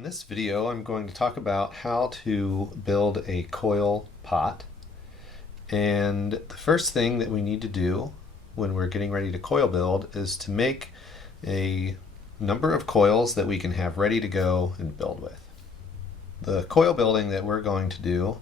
In this video, I'm going to talk about how to build a coil pot. And the first thing that we need to do when we're getting ready to coil build is to make a number of coils that we can have ready to go and build with. The coil building that we're going to do,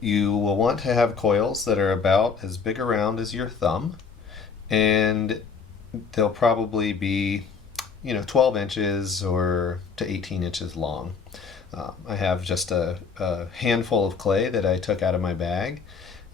you will want to have coils that are about as big around as your thumb, and they'll probably be 12 inches or to 18 inches long. I have just a handful of clay that I took out of my bag,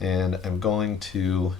and I'm going to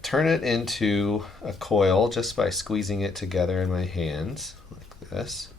turn it into a coil just by squeezing it together in my hands like this.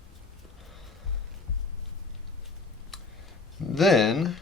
Then,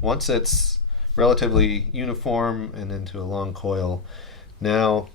once it's relatively uniform and into a long coil, now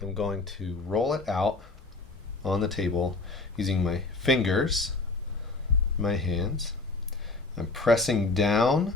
I'm going to roll it out on the table using my fingers, my hands. I'm pressing down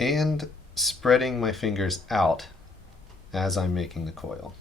and spreading my fingers out as I'm making the coil.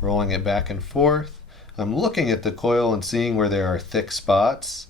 Rolling it back and forth. I'm looking at the coil and seeing where there are thick spots,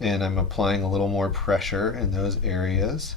and I'm applying a little more pressure in those areas.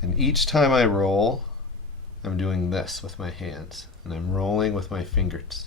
And each time I roll, I'm doing this with my hands, and I'm rolling with my fingers.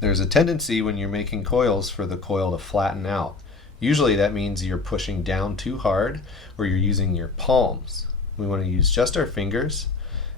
There's a tendency when you're making coils for the coil to flatten out. Usually that means you're pushing down too hard, or you're using your palms. We want to use just our fingers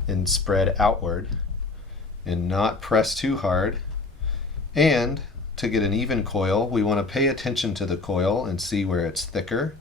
and spread outward and not press too hard. And to get an even coil, we want to pay attention to the coil and see where it's thicker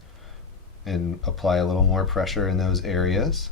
and apply a little more pressure in those areas.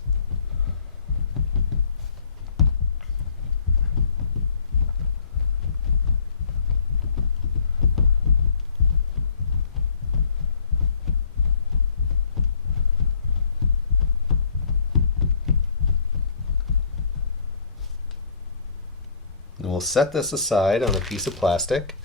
And we'll set this aside on a piece of plastic,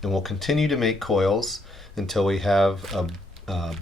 and we'll continue to make coils until we have a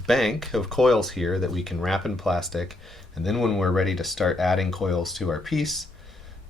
bank of coils here that we can wrap in plastic, and then when we're ready to start adding coils to our piece,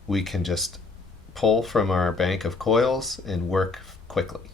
we can just pull from our bank of coils and work quickly.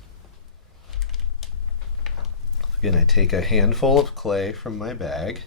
Again, I take a handful of clay from my bag,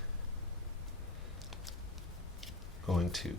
going to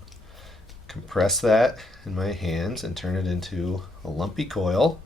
compress that in my hands and turn it into a lumpy coil.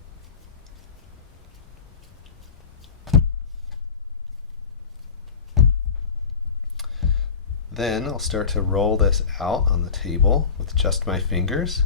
Then I'll start to roll this out on the table with just my fingers,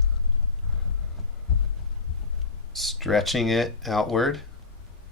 stretching it outward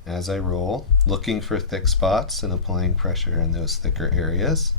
as I roll, looking for thick spots and applying pressure in those thicker areas.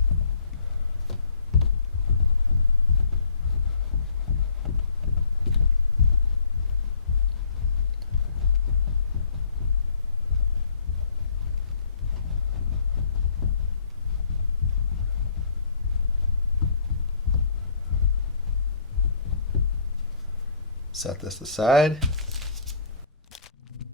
Set this aside.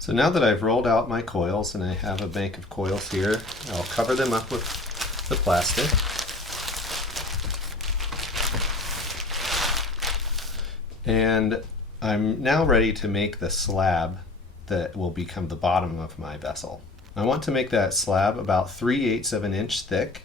So now that I've rolled out my coils and I have a bank of coils here, I'll cover them up with the plastic. And I'm now ready to make the slab that will become the bottom of my vessel. I want to make that slab about 3/8 of an inch thick,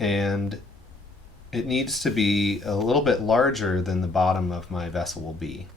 and it needs to be a little bit larger than the bottom of my vessel will be.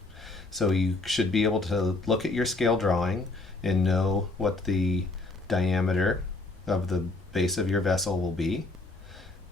So you should be able to look at your scale drawing and know what the diameter of the base of your vessel will be.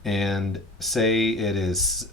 And say it is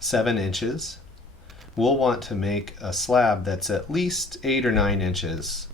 7 inches. we'll want to make a slab that's at least 8 or 9 inches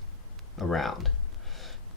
around.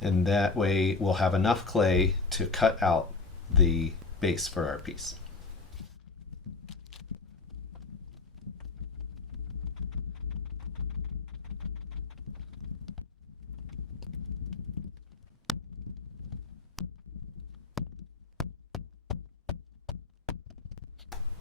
And that way we'll have enough clay to cut out the base for our piece.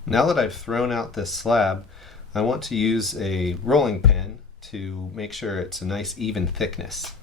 Now that I've thrown out this slab, I want to use a rolling pin to make sure it's a nice even thickness.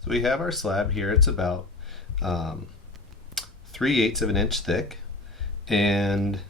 So we have our slab here. It's about 3/8 of an inch thick, and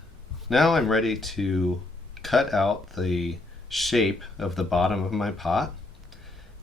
now I'm ready to cut out the shape of the bottom of my pot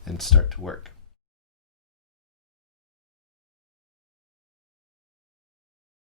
and start to work.